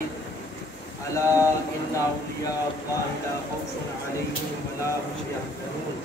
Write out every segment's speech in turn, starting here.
ألا إن أولياء الله لا خوف عليهم ولا هم يحزنون.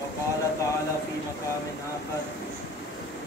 وقال تعالى في مقام آخر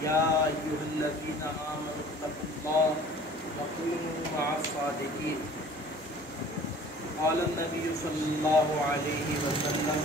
يا أيها الذين آمنوا اتقوا الله وكونوا مع الصادقين. قال النبي صلى الله عليه وسلم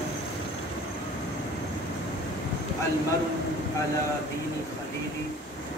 المرء على دين خليله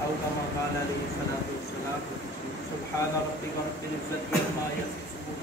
أو كما قال عليه الصلاة والسلام. سبحان ربك رب العزة عما يصفون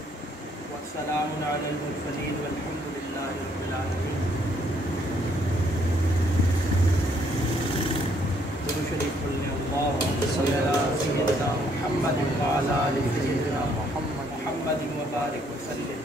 وسلام على المرسلين والحمد لله رب العالمين. درود شریف پڑھنے اللهم صل على سيدنا محمد وعلى آل سيدنا محمد وبارك وسلم.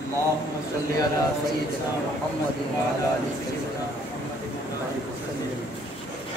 اللهم صل على سيدنا محمد وعلى آل سيدنا محمد وبارك وسلم.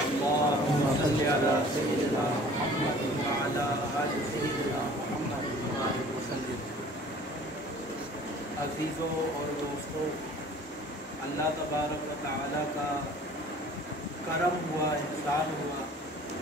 اللهم صل على سيدنا محمد وعلى آل سيدنا محمد وبارك وسلم. عزیزوں اور دوستوں، اللہ تبارک و تعالیٰ کا کرم ہوا، احسان ہوا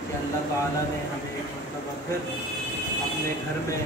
کہ اللہ تعالیٰ نے ہمیں ایک مرتبہ پھر اپنے گھر میں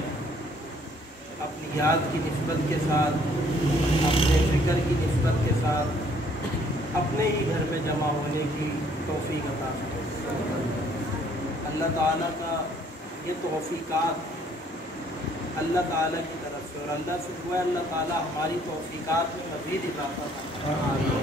اپنی یاد کی نسبت کے ساتھ، اپنے فکر کی نسبت کے ساتھ اپنے ہی گھر میں جمع ہونے کی توفیق عطا فرمائے. اللہ تعالیٰ کا یہ توفیقات اللہ تعالیٰ کی طرف سے، اور اللہ سے دعا ہے اللہ تعالیٰ ہماری توفیقات میں مزید اضافہ فرمائے.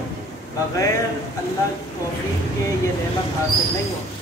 بغیر اللہ کی توفیق کے یہ نعمت حاصل نہیں ہوتی.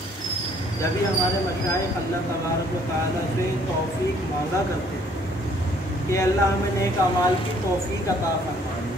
جب بھی ہمارے مشائخ اللہ تبارک و تعالیٰ سے توفیق مانگا کرتے تھے کہ اللہ ہمیں نیک اعمال کی توفیق عطا فرمائے،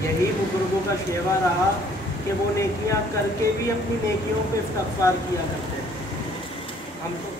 یہی بزرگوں کا شیوا رہا کہ وہ نیکیاں کر کے بھی اپنی نیکیوں پہ استغفار کیا کرتے تھے. ہم تو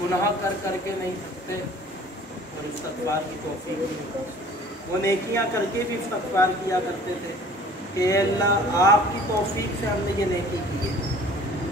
گناہ کر کے نہیں سکتے اور استغفار کی توفیق بھی نہیں کرتے. وہ نیکیاں کر کے بھی استغفار کیا کرتے تھے کہ اے اللہ آپ کی توفیق سے ہم نے یہ نیکی کی ہے،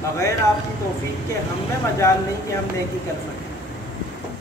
بغیر آپ کی توفیق کے ہم میں مجال نہیں کہ ہم نیکی کر سکیں.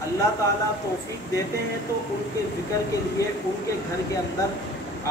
اللہ تعالیٰ توفیق دیتے ہیں تو ان کے ذکر کے لیے ان کے گھر کے اندر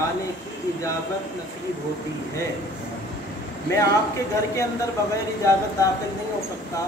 آنے کی اجازت نصیب ہوتی ہے. میں آپ کے گھر کے اندر بغیر اجازت داخل نہیں ہو سکتا،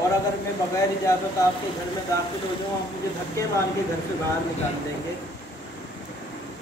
اور اگر میں بغیر اجازت آپ کے گھر میں داخل ہو جاؤں، آپ مجھے دھکے مار کے گھر سے باہر نکال دیں گے،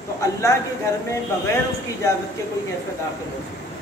تو اللہ کے گھر میں بغیر اس کی اجازت کے کوئی کیسے داخل ہو سکتا ہے؟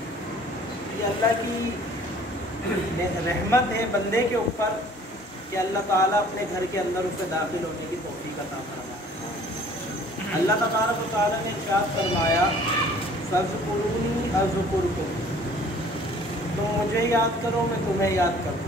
یہ اللہ کی رحمت ہے بندے کے اوپر کہ اللہ تعالیٰ اپنے گھر کے اندر اسے داخل ہونے کی توفیق عطا فرمائے. اللہ تبارک و تعالیٰ نے ارشاد فرمایا فاذکرونی اذکرکم، تم مجھے یاد کرو میں تمہیں یاد کروں.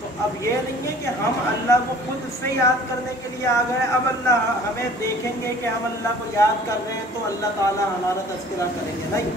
تو اب یہ نہیں ہے کہ ہم اللہ کو خود سے یاد کرنے کے لیے آ گئے، اب اللہ ہمیں دیکھیں گے کہ ہم اللہ کو یاد کر رہے ہیں تو اللہ تعالیٰ ہمارا تذکرہ کریں گے. نہیں،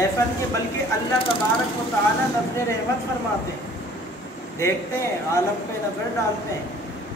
ایسا نہیں ہے، بلکہ اللہ تبارک و تعالیٰ نظر رحمت فرماتے ہیں، دیکھتے ہیں، عالم پہ نظر ڈالتے ہیں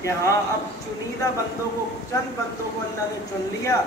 کہ ہاں اب چنیدہ بندوں کو، چند بندوں کو اللہ نے چن لیا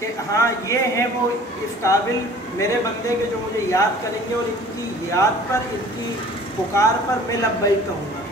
کہ ہاں یہ ہیں وہ اس قابل میرے بندے کے جو مجھے یاد کریں گے، اور ان کی یاد پر، ان کی پکار پر میں لبیک کہوں گا.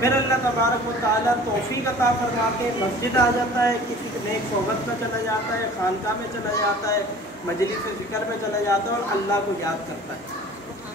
پھر اللہ تبارک و تعالیٰ توفیق عطا فرما کے مسجد آ جاتا ہے، کسی نیک صحبت میں چلا جاتا ہے، خانقاہ میں چلا جاتا ہے، مجلس ذکر میں چلا جاتا ہے اور اللہ کو یاد کرتا ہے.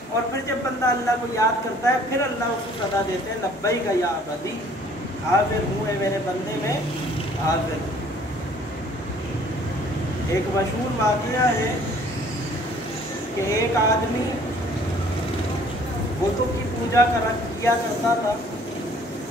اور پھر جب بندہ اللہ کو یاد کرتا ہے پھر اللہ اس کو صدا دیتے ہیں لبیک یا عبدی، حاضر ہوں اے میرے بندے میں حاضر ہوں. ایک مشہور واقعہ ہے کہ ایک آدمی بتوں کی پوجا کیا کرتا تھا،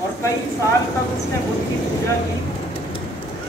اور کئی سال تک اس نے بت کی پوجا کی،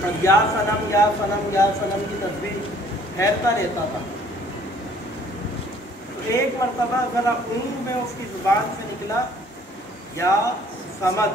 اور یا صنم یا صنم یا صنم کی تصویر پھیرتا رہتا تھا. تو ایک مرتبہ ذرا اونگ میں اس کی زبان سے نکلا یا صمد،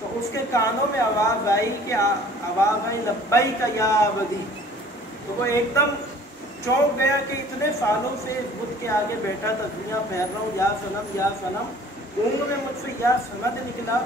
تو اس کے کانوں میں آواز آئی لبیک یا عبدی. تو وہ ایک دم چونک گیا کہ اتنے سالوں سے اس بت کے آگے بیٹھا تصویراں پھیر رہا ہوں، یا صنم یا صنم، اونگ میں مجھ سے یا صمد نکلا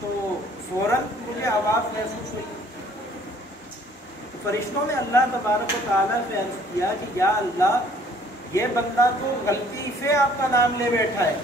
تو فوراً مجھے آواز محسوس ہوئی. تو فرشتوں نے اللہ تبارک و تعالیٰ سے عرض کیا کہ یا اللہ یہ بندہ تو غلطی سے آپ کا نام لے بیٹھا ہے،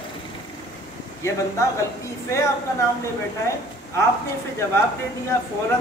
یہ بندہ غلطی سے آپ کا نام لے بیٹھا ہے، آپ نے اسے جواب دے دیا فوراً.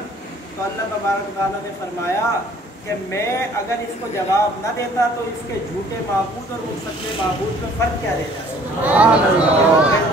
تو اللہ تبارک و تعالیٰ نے فرمایا کہ میں اگر اس کو جواب نہ دیتا تو اس کے جھوٹے معبود اور ان سچے معبود میں فرق کیا رہ جاتا؟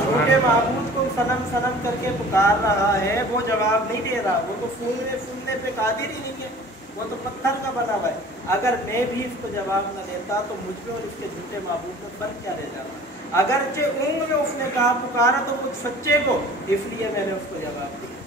جھوٹے معبود کو सनम सनम करके पुकार रहा है वो जवाब नहीं दे रहा, वो तो सुनने पे कादिर ही नहीं है, वो तो पत्थर का बना हुआ है। अगर मैं भी इसको जवाब न देता तो मुझ में और इसके झूठे माबूद में फर्क क्या रह जाता। अगरचे ऊँग में उसने कहा पुकारा तो कुछ सच्चे को, इसलिए मैंने उसको जवाब दिया।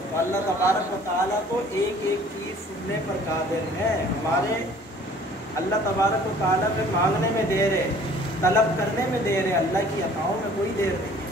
तो अल्लाह तबारक व तआला को एक एक चीज़ सुनने पर कादिर है। हमारे अल्लाह तबारक व तआला पे मांगने में देर है, तलब करने में देर है, अल्लाह की अताओं में कोई देर नहीं है।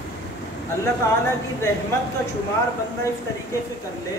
अल्लाह ताला की रहमत का शुमार बंदा इस तरीके से कर ले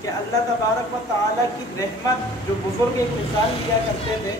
कि अल्लाह तबारक व तआला की रहमत, जो बुजुर्ग एक मिसाल दिया करते थे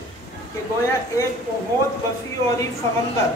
कि गोया एक बहुत वसी और ही समंदर,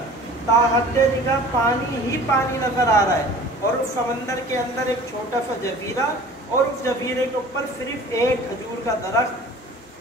ताहद्दे निगाह पानी ही पानी नजर आ रहा है, और उस समंदर के अंदर एक छोटा सा जजीरा, और उस जजीरे के ऊपर सिर्फ एक खजूर का दरख्त,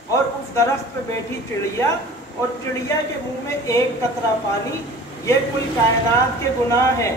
और उस दरख्त पे बैठी चिड़िया, और चिड़िया के मुंह में एक कतरा पानी। ये कुल कायनात के गुनाह है,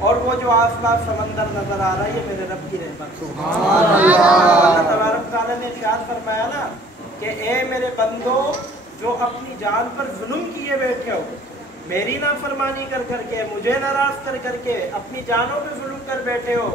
और वो जो आसपास समंदर नजर आ रहा है ये मेरे रब की रहमत। सुभान अल्लाह। अल्लाह तबारक तआला ने इरशाद फरमाया ना कि ए मेरे बंदो जो अपनी जान पर जुल्म किए बैठे हो, मेरी नाफरमानी कर करके, मुझे नाराज कर करके अपनी जानों पे जुल्म कर बैठे हो,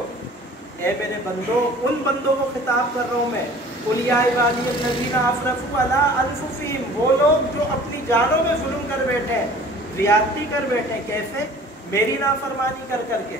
ए मेरे बंदो, उन बंदों को खिताब कर रहा हूँ मैं, कुल या इबादियल्लज़ीना असरफ़ू अला अनफुसिहिम, वो लोग जो अपनी जानों में जुल्म कर बैठे हैं, ज़ियादती कर बैठे हैं। कैसे? मेरी नाफरमानी कर करके।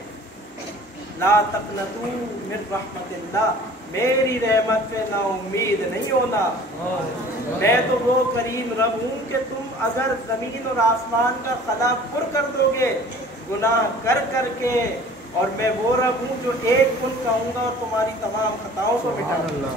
ला तक़नतू मिन रहमतिल्लाह, मेरी रहमत से ना उम्मीद नहीं होना। मैं तो वो करीम रब हूँ कि तुम अगर ज़मीन और आसमान का खला पुर कर दोगे गुनाह कर करके, और मैं वो रब हूँ जो एक कुन कहूँगा और तुम्हारी तमाम खताओं को मिटा दूँगा।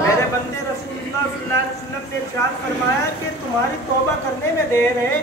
मेरे बंदे रसूलुल्लाह सल्लल्लाहु अलैहि वसल्लम ने इरशाद फरमाया कि तुम्हारी तौबा करने में देर है,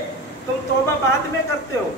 तुम तौबा बाद में करते हो।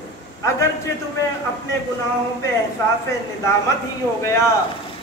अगरचे तुम्हें अपने गुनाहों पे एहसास निदामत ही हो गया,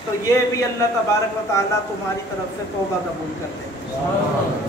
तो ये भी अल्लाह तबारक व तआला तुम्हारी तरफ से तौबा कबूल कर दे।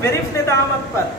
फिर इस निदामत पर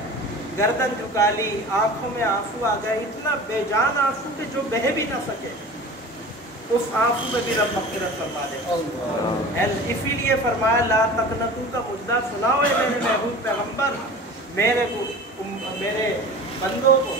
गर्दन झुका ली, आंखों में आंसू आ गए, इतना बेजान आंसू कि जो बह भी ना सके, उस आंसू में भी रब मग़फ़िरत फरमा दे। इसीलिए फरमाया ला तक़नतू का मुद्दा सुनाओ मेरे महबूब पैगम्बर, मेरे बंदों को,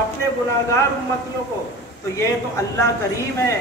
अपने गुनाहगार उम्मतियों को। तो ये तो अल्लाह करीम है,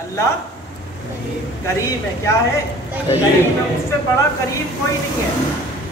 अल्लाह करीम है। क्या है? करीम है। उससे बड़ा करीम कोई नहीं है।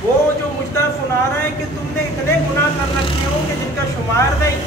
वो जो मुझदा सुना रहा है कि तुमने इतने गुनाह कर रखे हो कि जिनका शुमार नहीं,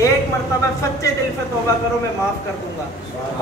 एक मरतबा सच्चे दिल से तौबा करो, मैं माफ कर दूंगा।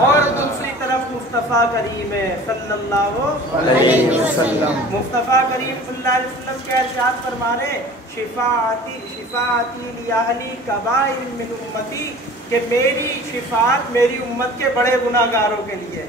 और दूसरी तरफ मुस्तफ़ा करीम है सल्लल्लाहु अलैहि वसल्लम, मुस्तफ़ा करीम सल्लल्लाहु अलैहि वसल्लम के इरशाद फरमा रहे शिफाअती लिअहली कबाइर मिन उम्मती, कि मेरी शिफात मेरी उम्मत के बड़े गुनाहगारों के लिए।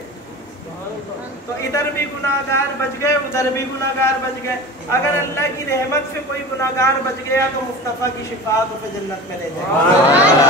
तो इधर भी गुनाहगार बच गए, उधर भी गुनाहगार बच गए। अगर अल्लाह की रहमत से कोई गुनाहगार बच गया तो मुस्तफ़ा की शिफात उसे जन्नत में ले जाएगा।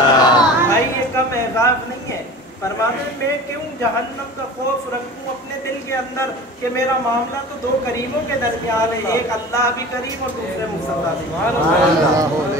भाई ये कम एहसास नहीं है। फरमाते मैं क्यों जहन्नम का खौफ रखूं अपने दिल के अंदर कि मेरा मामला तो दो करीमों के दरमियान है, एक अल्लाह भी करीम और दूसरे मुस्तफ़ा भी।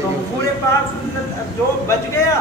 तो पूरे पास जो बच गया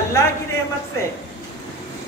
अल्लाह की रहमत से,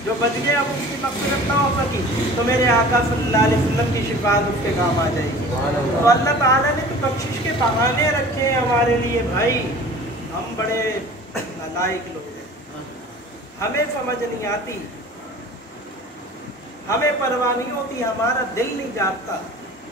जो बच गया वो उसकी मग़फ़िरत ना हो सकी, तो मेरे आका सल्लल्लाहु अलैहि वसल्लम की शिफात उसके काम आ जाएगी। तो अल्लाह ताला ने तो बख्शिश के बहाने रखे हैं हमारे लिए। भाई हम बड़े नालायक लोग हैं, हमें समझ नहीं आती, हमें परवाह नहीं होती, हमारा दिल नहीं जागता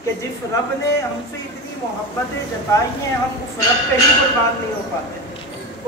कि जिस रब ने हमसे इतनी मोहब्बतें जताई हैं हम उस रब पे ही कुर्बान नहीं हो पाते,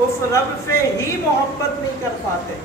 उस रब से ही मोहब्बत नहीं कर पाते,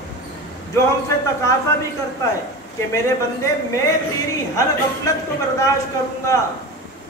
जो हमसे तकाज़ा भी करता है कि मेरे बंदे मैं तेरी हर गफलत को बर्दाश्त करूँगा,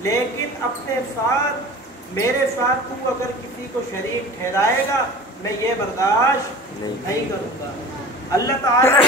लेकिन अपने साथ मेरे साथ तू अगर किसी को शरीक ठहराएगा मैं ये बर्दाश्त नहीं करूँगा। अल्लाह ताला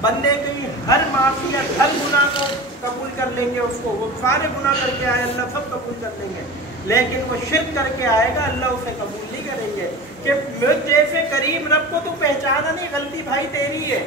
बंदे की हर माफियत, हर गुनाह को कबूल कर लेंगे, उसको वो सारे गुनाह करके आए अल्लाह सब कबूल कर लेंगे, लेकिन वो शिर्क करके आएगा अल्लाह उसे कबूल नहीं करेंगे। कि मुझ जैसे करीम रब को तू पहचाना नहीं, गलती भाई तेरी है।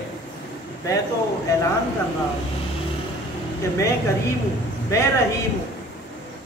मैं तो ऐलान कर रहा हूँ कि मैं करीम हूँ, मैं रहीम हूँ।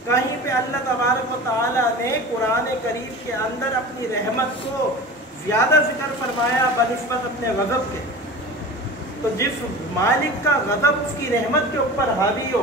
कहीं पे अल्लाह तबारक व तआला ने कुरान करीम के अंदर अपनी रहमत को ज़्यादा जिक्र फरमाया बनिस्बत अपने गज़ब के। तो जिस मालिक का गज़ब उसकी रहमत के ऊपर हावी हो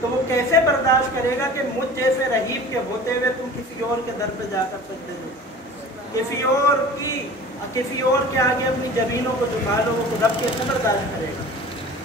तो वो कैसे बर्दाश्त करेगा कि मुझ जैसे रहीम के होते हुए तुम किसी और के दर पे जाकर सकते हो, किसी और की किसी और के आगे अपनी जमीनों को झुका लो, वो रब के अंदर बर्दाश्त करेगा।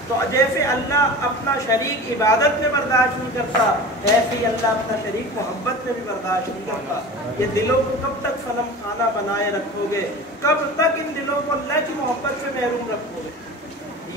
तो जैसे अल्लाह अपना शरीक इबादत में बर्दाश्त नहीं करता, ऐसे ही अल्लाह अपना शरीक मोहब्बत में भी बर्दाश्त नहीं करता। ये दिलों को कब तक सनम खाना बनाए रखोगे, कब तक इन दिलों को अल्लाह की मोहब्बत से महरूम रखोगे?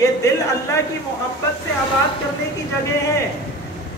ये दिल अल्लाह की मोहब्बत से आबाद करने की जगह है।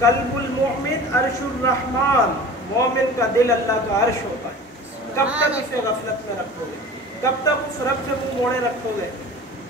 कल्बुल मोमिन अर्शुर रहमान, मोमिन का दिल अल्लाह का अर्श होता है। कब तक इसे गफलत में रखोगे, कब तक उस रब से मुंह मोड़े रखोगे?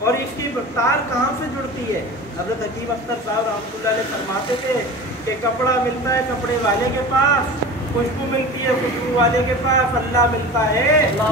और इसकी तार कहाँ से जुड़ती है? हज़रत हकीम अख्तर साहब रहमतुल्लाह अलैह फरमाते थे कि कपड़ा मिलता है कपड़े वाले के पास, खुशबू मिलती है खुशबू वाले के पास, अल्लाह मिलता है अल्लाह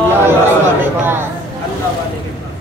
वाले के पास।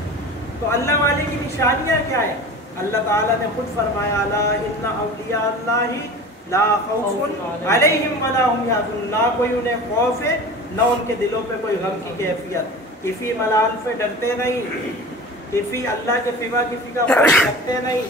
तो अल्लाह वाले की निशानियाँ क्या है? अल्लाह ताला ने खुद फरमाया, अला इन्ना औलिया अल्लाहि ला खौफुन अलैहिम वला हुम यहज़नुन, ना कोई उन्हें खौफ है ना उनके दिलों पे कोई गम की कैफियत, किसी मलाल से डरते नहीं, किसी अल्लाह के सिवा किसी का खौफ रखते नहीं।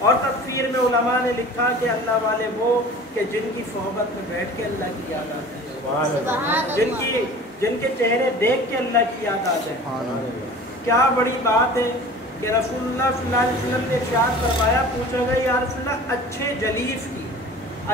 और तफसीर में उलमा ने लिखा कि अल्लाह वाले वो कि जिनकी सोहबत में बैठ के अल्लाह की याद आती है, जिनके चेहरे देख के अल्लाह की याद आती है। क्या बड़ी बात है कि रसूलुल्लाह सल्लल्लाहु अलैहि वसल्लम ने इरशाद फरमाया, पूछा गया या रसूलल्लाह अच्छे जलीस की,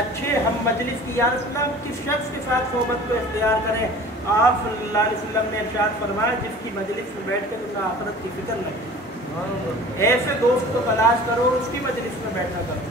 अच्छे हम मजलिस की, या रसूलल्लाह किस शख्स के साथ सोहबत को इख्तियार करें? आप सल्लल्लाहु अलैहि वसल्लम ने इरशाद फरमाया, जिसकी मजलिस में बैठ कर तुम्हें आखिरत की फिक्र लगे, ऐसे दोस्त को तलाश करो, उसकी मजलिस में बैठा करो।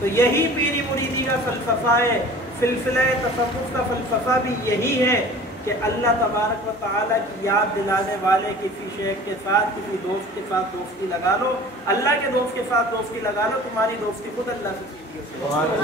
तो यही पीरी मुरीदी का फलसफा है, सिलसिला तसव्वुफ का फलसफा भी यही है कि अल्लाह तबारक व तआला की याद दिलाने वाले किसी शेख के साथ, किसी दोस्त के साथ दोस्ती लगा लो, अल्लाह के दोस्त के साथ दोस्ती लगा लो, तुम्हारी दोस्ती खुद अल्लाह से सीधी होगी।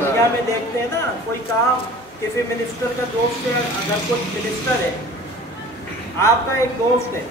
दुनिया में देखते हैं ना, कोई काम किसी मिनिस्टर का दोस्त है, अगर कोई मिनिस्टर है, आपका एक दोस्त है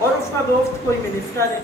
और उसका दोस्त कोई मिनिस्टर है,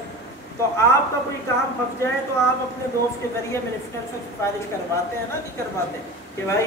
तो आपका कोई काम फंस जाए तो आप अपने दोस्त के जरिए मिनिस्टर से सिफारिश करवाते हैं ना, नहीं करवाते कि भाई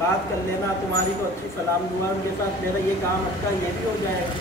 बात कर लेना, तुम्हारी को अच्छी सलाम दुआ उनके साथ, मेरा ये काम अच्छा ये भी हो जाएगा।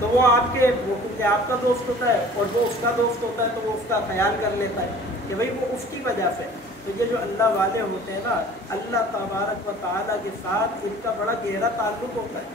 तो वो क्योंकि आपका दोस्त होता है और वो उसका दोस्त होता है, तो वो उसका ख्याल कर लेता है कि भाई वो उसकी वजह से। तो ये जो अल्लाह वाले होते हैं ना, अल्लाह तबारक व तआला के साथ इनका बड़ा गहरा ताल्लुक़ होता है।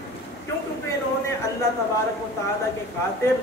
क्यों? क्योंकि इन्होंने अल्लाह तबारक व तआला के खातिर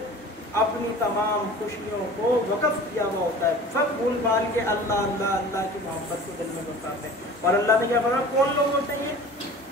अपनी तमाम खुशियों को वक़्फ़ किया हुआ होता है। सब भूल भाल के अल्लाह अल्लाह अल्लाह की मोहब्बत को दिल में बसाते हैं। और अल्लाह ने क्या फरमाया? कौन लोग होते हैं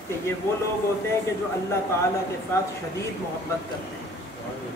कि ये वो लोग होते हैं कि जो अल्लाह ताला के साथ शदीद मोहब्बत करते हैं।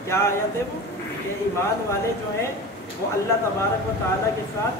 क्या आयत है वो? कि ईमान वाले जो हैं वो अल्लाह तबारक व तआला के साथ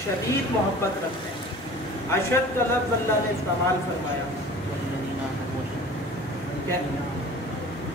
शदीद मोहब्बत रखते हैं। अशद का लफ्ज़ अल्लाह ने इस्तेमाल फरमाया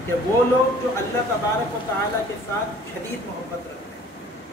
कि वो लोग जो अल्लाह तबारक व तआला के साथ शदीद मोहब्बत रखते हैं।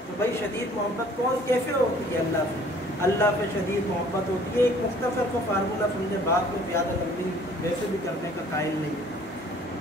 तो भाई शदीद मोहब्बत कौन कैसे होती है? अल्लाह से, अल्लाह पे शदीद मोहब्बत होती है। एक मुख्तसर को फार्मूला समझे, बात में ज़्यादा लंबी वैसे भी करने का कायल नहीं है।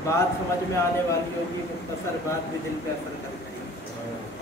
बात समझ में आने वाली होगी, मुख्तसर बात भी दिल पे असर करेगी,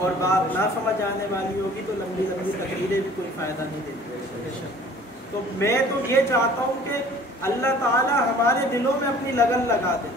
और बात ना समझ आने वाली होगी तो लंबी लंबी तकरीरें भी कोई फ़ायदा नहीं देती। तो मैं तो ये चाहता हूँ कि अल्लाह ताला हमारे दिलों में अपनी लगन लगा दे।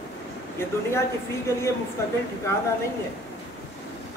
ये दुनिया किसी के लिए मुस्तकिल ठिकाना नहीं है।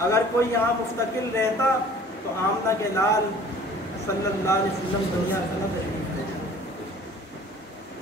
अगर कोई यहाँ मुस्तकिल रहता तो आमना के लाल सल्लल्लाहु अलैहि वसल्लम दुनिया से न तशरीफ ले जाते।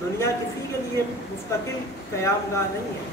दुनिया किसी के लिए मुस्तकिल क़यामगाह नहीं है।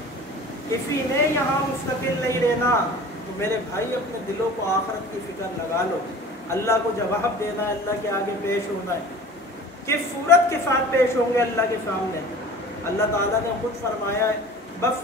किसी ने यहाँ मुस्तकिल नहीं रहना। तो मेरे भाई अपने दिलों को आखिरत की फ़िक्र लगा लो। अल्लाह को जवाब देना है, अल्लाह के आगे पेश होना है। किस सूरत के साथ पेश होंगे अल्लाह के सामने? अल्लाह ताला ने खुद फरमाया है, बस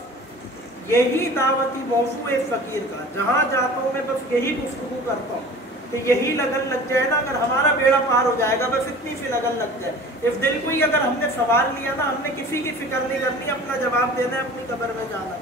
यही दावती मौजू है फ़कीर का, जहाँ जाता हूँ मैं बस यही गुफ्तगू करता हूँ। तो यही लगन लग जाए ना, अगर हमारा बेड़ा पार हो जाएगा, बस इतनी सी लगन लग जाए। इस दिल को ही अगर हमने सवाल लिया ना, हमने किसी की फिक्र नहीं करनी, अपना जवाब देना है, अपनी कब्र में जाना।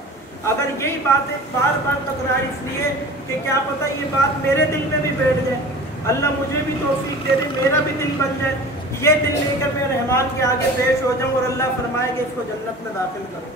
अगर यही बातें बार बार तकरार इसलिए कि क्या पता ये बात मेरे दिल में भी बैठ जाए, अल्लाह मुझे भी तौफीक दे दे, मेरा भी दिल बन जाए, ये दिल लेकर मैं रहमान के आगे पेश हो जाऊँ और अल्लाह फरमाए कि इसको जन्नत में दाखिल करो।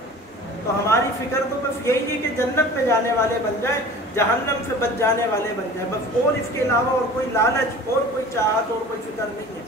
तो हमारी फिक्र तो बस यही है कि जन्नत में जाने वाले बन जाए, जहन्नम से बच जाने वाले बन जाए, बस। और इसके अलावा और कोई लालच और कोई चाहत और कोई फिक्र नहीं है।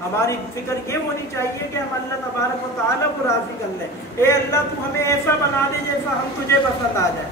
हमारी फिक्र ये होनी चाहिए कि हम अल्लाह तबारक व तआला को राज़ी कर लें। ए अल्लाह तू हमें ऐसा बना दे जैसा हम तुझे पसंद आ जाए।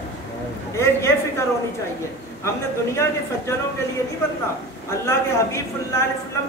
ये फिक्र होनी चाहिए। हमने दुनिया के सज्जनों के लिए नहीं बनना। अल्लाह के हबीब सल्लल्लाहु अलैहि वसल्लम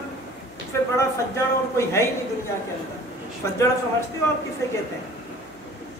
से बड़ा सज्जन और कोई है ही नहीं दुनिया के अंदर। सज्जन समझते हो आप किसे कहते हैं?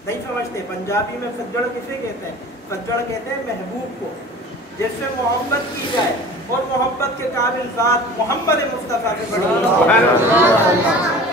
نہیں سمجھتے. پنجابی میں فجڑ کسے کہتے ہیں؟ فجڑ کہتے ہیں محبوب کو جس سے محبت کی جائے اور محبت کے قابل ذات محمد مصطفیٰ سے بڑی.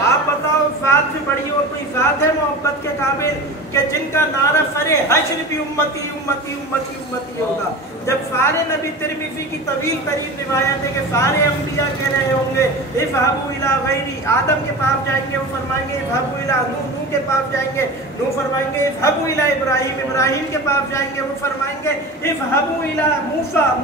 آپ بتاؤ ذات سے بڑی اور کوئی ذات ہے محبت کے قابل کہ جن کا نعرہ سرے حشر بھی امتی امتی امتی امتی ہوگا؟ جب سارے نبی ترمذی کی طویل ترین روایت ہے کہ سارے انبیاء کہہ رہے ہوں گے اذهبوا الی غیری، آدم کے پاس جائیں گے وہ فرمائیں گے اذهبوا الی نوح، نوح کے پاس جائیں گے نوح فرمائیں گے اذهبوا الی ابراہیم، ابراہیم کے پاس جائیں گے وہ فرمائیں گے اذهبوا الی موسیٰ،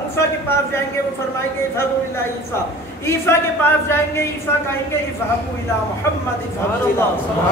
موسیٰ کے پاس جائیں گے وہ فرمائیں گے اذهبوا الی عیسیٰ، عیسیٰ کے پاس جائیں گے عیسیٰ کہیں گے اذهبوا الی محمد، اذهبوا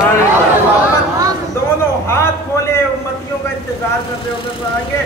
الی محمد. دونوں ہاتھ کھولے امتیوں کا انتظار کر رہے ہو کر آئیں گے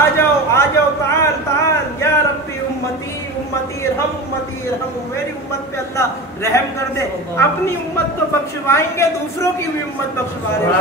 آ جاؤ آ جاؤ تعال تعال یا ربی امتی امتی ارحم امتی ارحم، میری امت پہ اللہ رحم کر دے. اپنی امت تو بخشوائیں گے دوسروں کی بھی امت بخشوا رہے ہیں.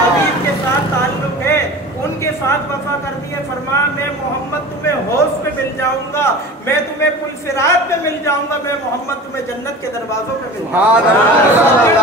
حبیب کے ساتھ تعلق ہے، ان کے ساتھ وفا کرتی ہے. فرمایا میں محمد تمہیں حوض پہ مل جاؤں گا، میں تمہیں پل صراط پہ مل جاؤں گا، میں محمد تمہیں جنت کے دروازوں پہ مل جاؤں گا.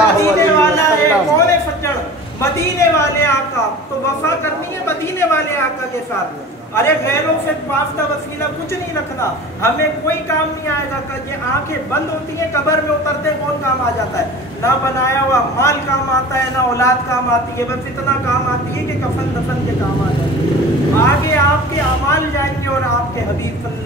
مدینے والا ہے، کون ہے سجڑ؟ مدینے والے آقا. تو وفا کرنی ہے مدینے والے آقا کے ساتھ. ارے غیروں سے واسطہ وسیلہ کچھ نہیں رکھنا، ہمیں کوئی کام نہیں آئے گا. یہ آنکھیں بند ہوتی ہیں قبر میں اترتے کون کام آ جاتا ہے؟ نہ بنایا ہوا مال کام آتا ہے، نہ اولاد کام آتی ہے، بس اتنا کام آتی ہے کہ کفن دفن کے کام آ جاتے ہیں. آگے آپ کے اعمال جائیں گے اور آپ کے حبیب صلی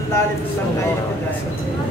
اللہ علیہ وسلم کا عشق جائے گا.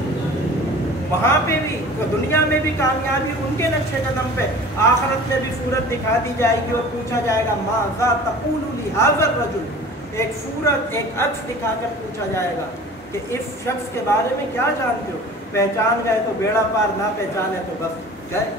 وہاں پہ بھی دنیا میں بھی کامیابی ان کے نقشے قدم پہ، آخرت میں بھی صورت دکھا دی جائے گی اور پوچھا جائے گا ماذا تقول لہذا الرجل، ایک صورت ایک عکس دکھا کر پوچھا جائے گا کہ اس شخص کے بارے میں کیا جانتے ہو؟ پہچان گئے تو بیڑا پار، نہ پہچانے تو بس گئے.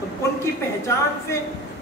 تو ان کی پہچان سے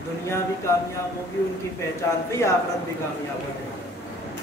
دنیا بھی کامیاب ہوگی، ان کی پہچان سے آخرت بھی کامیاب ہوگی.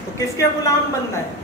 تو کس کے غلام بننا ہے؟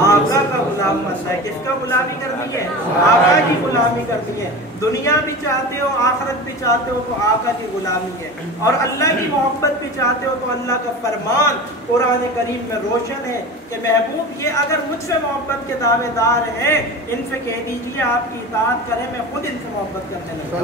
آقا کا غلام بننا ہے. کس کا غلامی کرنی ہے؟ آقا کی غلامی کرنی ہے. دنیا بھی چاہتے ہو آخرت بھی چاہتے ہو تو آقا کی غلامی ہے، اور اللہ کی محبت بھی چاہتے ہو تو اللہ کا فرمان قرآن کریم میں روشن ہے کہ محبوب یہ اگر مجھ سے محبت کے دعوے دار ہیں ان سے کہہ دیجئے آپ کی اطاعت کریں، میں خود ان سے محبت کرنے لگا.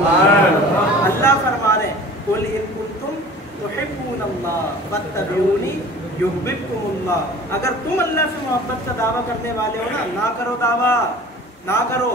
اللہ فرما رہے ہیں قل ان کنتم تحبون اللہ فاتبعونی یحببکم اللہ. اگر تم اللہ سے محبت کا دعویٰ کرنے والے ہو نہ کرو دعویٰ، نہ کرو.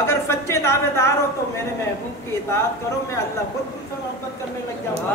اگر سچے دعوے دار ہو تو میرے محبوب کی اطاعت کرو، میں اللہ خود تم سے محبت کرنے لگ جاؤں گا،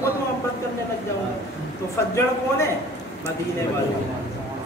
خود محبت کرنے لگ جاؤں گا. تو فجڑ کون ہے؟ مدینے والے.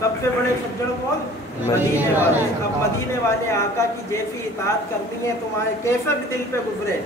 سب سے بڑے فجڑ کون؟ مدینے والے. اب مدینے والے آقا کی جیسی اطاعت کرنی ہے تمہارے کیسے بھی دل پہ گزرے،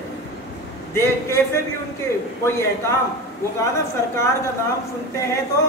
دیکھ کیسے بھی ان کے کوئی احکام. وہ کہا نا سرکار کا نام سنتے ہیں تو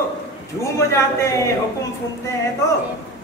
جھوم جاتے ہیں، حکم سنتے ہیں تو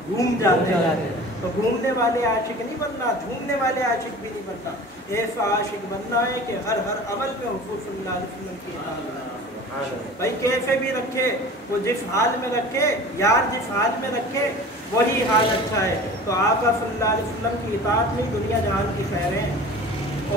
گھوم جاتے ہیں. تو گھومنے والے عاشق نہیں بننا، جھومنے والے عاشق بھی نہیں بننا. ایسا عاشق بننا ہے کہ ہر عمل میں حضور صلی اللہ علیہ وسلم کی اطاعت. بھائی کیسے بھی رکھے، وہ جس حال میں رکھے، یار جس حال میں رکھے وہی حال اچھا ہے. تو آقا صلی اللہ علیہ وسلم کی اطاعت میں دنیا جہان کی خیریں ہیں.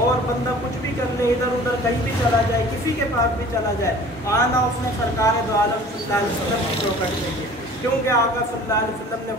اور بندہ کچھ بھی کر لے، ادھر ادھر کہیں بھی چلا جائے، کسی کے پاس بھی چلا جائے، آنا اس نے سرکار دو عالم صلی اللہ علیہ وسلم کی چوکٹ میں ہے. کیونکہ آقا صلی اللہ علیہ وسلم نے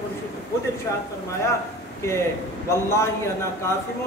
خود ارشاد فرمایا کہ واللہ انا قاسم،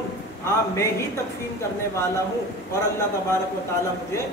ہاں میں ہی تقسیم کرنے والا ہوں اور اللہ تبارک و تعالیٰ مجھے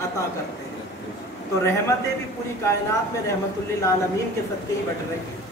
عطا کرتے ہیں. تو رحمتیں بھی پوری کائنات میں رحمت للعالمین کے صدقے ہی بٹ رہی ہیں،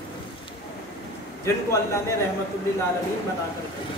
جن کو اللہ نے رحمت للعالمین بنا کر دی،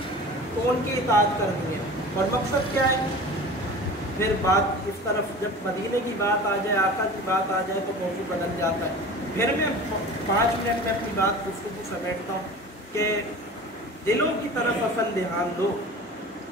تو ان کی اطاعت کرنی ہے. اور مقصد کیا ہے؟ پھر بات اس طرف جب مدینے کی بات آ جائے، آقا کی بات آ جائے تو موضوع بدل جاتا ہے. پھر میں 5 منٹ میں اپنی بات گفتگو سمیٹتا ہوں کہ دلوں کی طرف اصل دھیان دو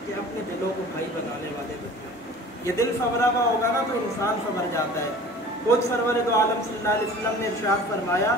کہ اپنے دلوں کو بھائی بنانے والے بننا. یہ دل سنورا ہوا ہوگا نا تو انسان سنور جاتا ہے. خود سرور دو عالم صلی اللہ علیہ وسلم نے ارشاد فرمایا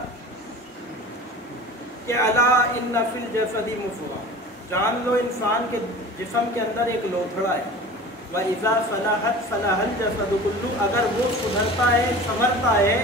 کہ الا ان فی الجسد مضغہ، جان لو انسان کے جسم کے اندر ایک لوتھڑا ہے. وَإِذَا صَلَحَتْ صَلَحَ الْجَسَدُ كُلُّهُ، اگر وہ سدھرتا ہے سنورتا ہے،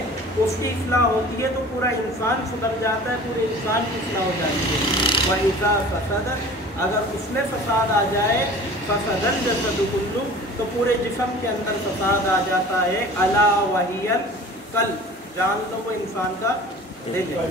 اس کی اصلاح ہوتی ہے تو پورا انسان سدھر جاتا ہے، پورے انسان کی اصلاح ہو جاتی ہے. وَإِذَا فَسَدَ، اگر اس میں فساد آ جائے فَسَدَ الْجَسَدُ كُلُّهُ، تو پورے جسم کے اندر فساد آ جاتا ہے. أَلَا وَهِيَ الْقَلْبُ، جان لو وہ انسان کا دل ہے.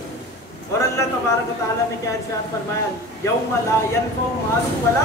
اور اللہ تبارک و تعالیٰ نے کیا ارشاد فرمایا؟ یوم لا ینفع مال ولا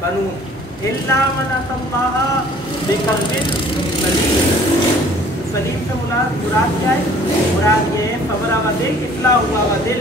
بنون، इल्ला मन अतल्लाह बिक़ल्बिन सलीम। सलीम से मुराद क्या है? मुराद ये है सब्र व दिल, इस्लाह हुआ व दिल।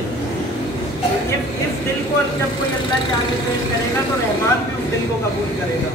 इस दिल को जब कोई अल्लाह के आगे पेश करेगा तो रहमान भी उस दिल को कबूल करेगा।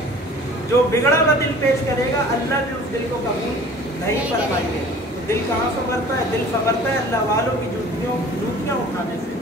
जो बिगड़ा हुआ दिल पेश करेगा अल्लाह भी उस दिल को कबूल नहीं कर पाएंगे। तो दिल कहाँ संभलता है? दिल संभलता है अल्लाह वालों की जूतियाँ उठाने से,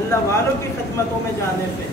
अल्लाह वालों की खिदमतों में जाने से।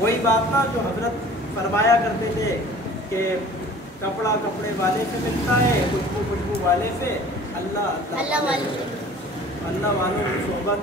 वही बात ना जो हजरत फरमाया करते थे कि कपड़ा कपड़े वाले से मिलता है, खुशबू वाले से, अल्लाह वालों की सोहबत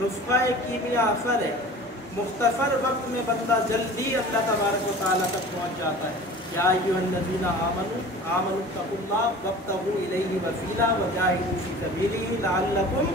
नुस्खा कीमिया असर है। मुख्तसर वक्त में बंदा जल्दी अल्लाह तबारक व तआला तक पहुँच जाता है। या अय्युहल्लज़ीना आमनु तक़ुल्लाह वब्तगू इलैहि वसीला वजाहिदू फी सबीलिही लअल्लकुम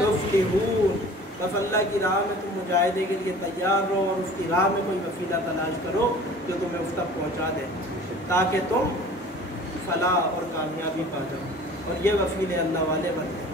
तुफ्लिहून। बस अल्लाह की राह में तुम मुजाहिदे के लिए तैयार रहो और उसकी राह में कोई वसीला तलाश करो जो तुम्हें उस तक पहुँचा दे, ताकि तुम फलाह और कामयाबी पा जाओ। और ये वसीले अल्लाह वाले बनते हैं।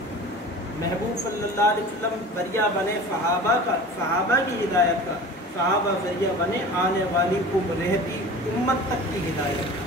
महबूब सल्लल्लाहु अलैहि वसल्लम ज़रिया बने सहाबा की हिदायत का, सहाबा ज़रिया बने आने वाली खूब रहती उम्मत तक की हिदायत का।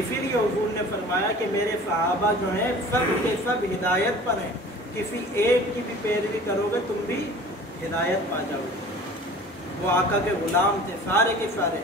इसीलिए हुज़ूर ने फरमाया कि मेरे सहाबा जो हैं सब के सब हिदायत पर हैं, किसी एक की भी पैरवी करोगे तुम भी हिदायत पा जाओगे। वो आका के ग़ुलाम थे, सारे के सारे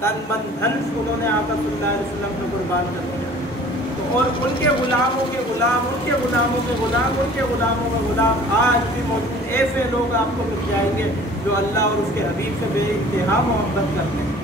तन मन धन उन्होंने आका सल्लल्लाहु अलैहि वसल्लम को कुर्बान कर दिया। तो और उनके गुलामों के गुलाम, उनके गुलामों के गुलाम, उनके गुलामों के गुलाम आज भी मौजूद ऐसे लोग आपको मिल जाएंगे जो अल्लाह और उसके हबीब से बेइंतहा मोहब्बत करते हैं।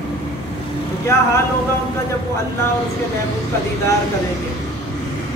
तो क्या हाल होगा उनका जब वो अल्लाह और उसके महबूब का दीदार करेंगे।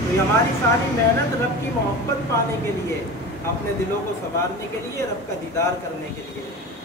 तो ये हमारी सारी मेहनत रब की मोहब्बत पाने के लिए, अपने दिलों को संवारने के लिए, रब का दीदार करने के लिए।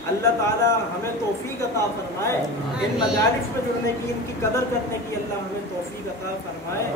अल्लाह ताला हमें तौफीक अता फरमाए, इन मजालिस में जुड़ने की, इनकी कदर करने की अल्लाह हमें तौफीक अता फरमाए।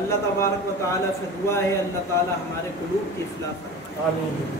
अल्लाह तबारक व तआला से दुआ है अल्लाह ताला हमारे कुलूब की इस्लाह फरमाए।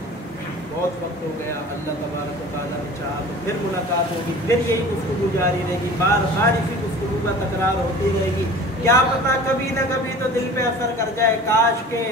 बहुत वक्त हो गया, अल्लाह तबारक व तआला ने चाहा तो फिर मुलाकात होगी, फिर यही गुफ्तगू जारी रहेगी, बार बार इसी गुफ्तगू का तकरार होती रहेगी। क्या पता कभी न कभी तो दिल पे असर कर जाए, काश के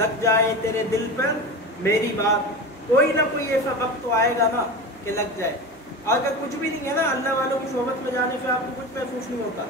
लग जाए तेरे दिल पर मेरी बात। कोई ना कोई ऐसा वक्त तो आएगा ना कि लग जाए। अगर कुछ भी नहीं है ना, अल्लाह वालों की सोहबत में जाने से आपको कुछ महसूस नहीं होता।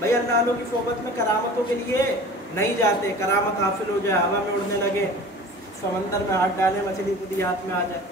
भाई अल्लाह वालों की सोहबत में करामतों के लिए नहीं जाते, करामत हासिल हो जाए, हवा में उड़ने लगे, समंदर में हाथ डाले, मछली खुद ही हाथ में आ जाए,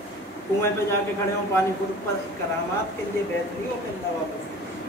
कुएं पे जाके खड़े हों पानी खुद पर, करामात के लिए बैत नहीं होते अल्लाह वालों से।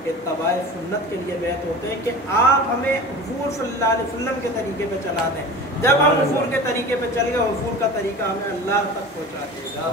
इत्तबाए सुन्नत के लिए बैत होते हैं कि आप हमें हुजूर सल्लल्लाहु अलैहि वसल्लम के तरीके पे चला दें। जब हम हुजूर के तरीके पे चल गए, हुजूर का तरीका हमें अल्लाह तक पहुँचा देगा।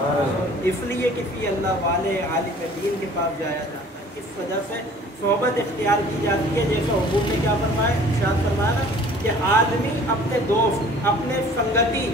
इसलिए किसी अल्लाह वाले आलिम दीन के पास जाया जाता है, इस वजह से सोहबत इख्तियार की जाती है। जैसे हुजूर ने क्या फरमाया, इरशाद फरमाया ना कि आदमी अपने दोस्त, अपने संगति,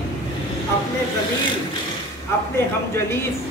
अपने ज़मीर, अपने हमजलीस,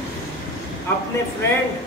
अपने फ्रेंड,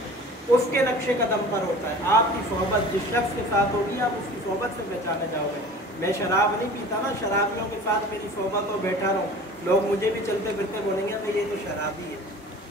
उसके नक्शे कदम पर होता है। आपकी सोहबत जिस शख्स के साथ होगी आप उसकी सोहबत से पहचाने जाओगे। मैं शराब नहीं पीता ना, शराबियों के साथ मेरी सोहबत हो, बैठा रहूँ, लोग मुझे भी चलते फिरते बोलेंगे तो ये तो शराबी है,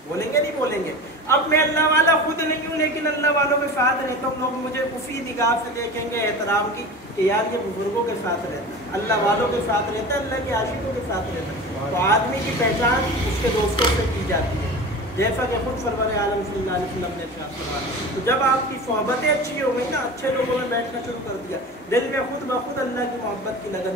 बोलेंगे नहीं बोलेंगे। अब मैं अल्लाह वाला खुद नहीं हूँ, लेकिन अल्लाह वालों के साथ रहता हूँ, लोग मुझे उसी निगाह से देखेंगे एहतराम की कि यार ये बुजुर्गों के साथ रहता है, अल्लाह वालों के साथ रहता है, अल्लाह के आशिकों के साथ रहता है। तो आदमी की पहचान उसके दोस्तों से की जाती है, जैसा कि खुद सरवर आलम सल्लल्लाहु अलैहि वसल्लम ने इरशाद फरमाया। तो जब आपकी सोहबतें अच्छी हो गई ना, अच्छे लोगों में बैठना शुरू कर दिया, दिल में खुद ब खुद अल्लाह की मोहब्बत की लगन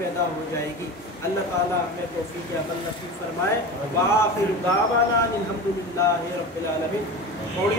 पैदा हो जाएगी। अल्लाह ताला हमें तौफीक अमल नसीब फरमाए। व आखिर दावाना अनिल हम्दुलिल्लाहि रब्बिल आलमीन। थोड़ी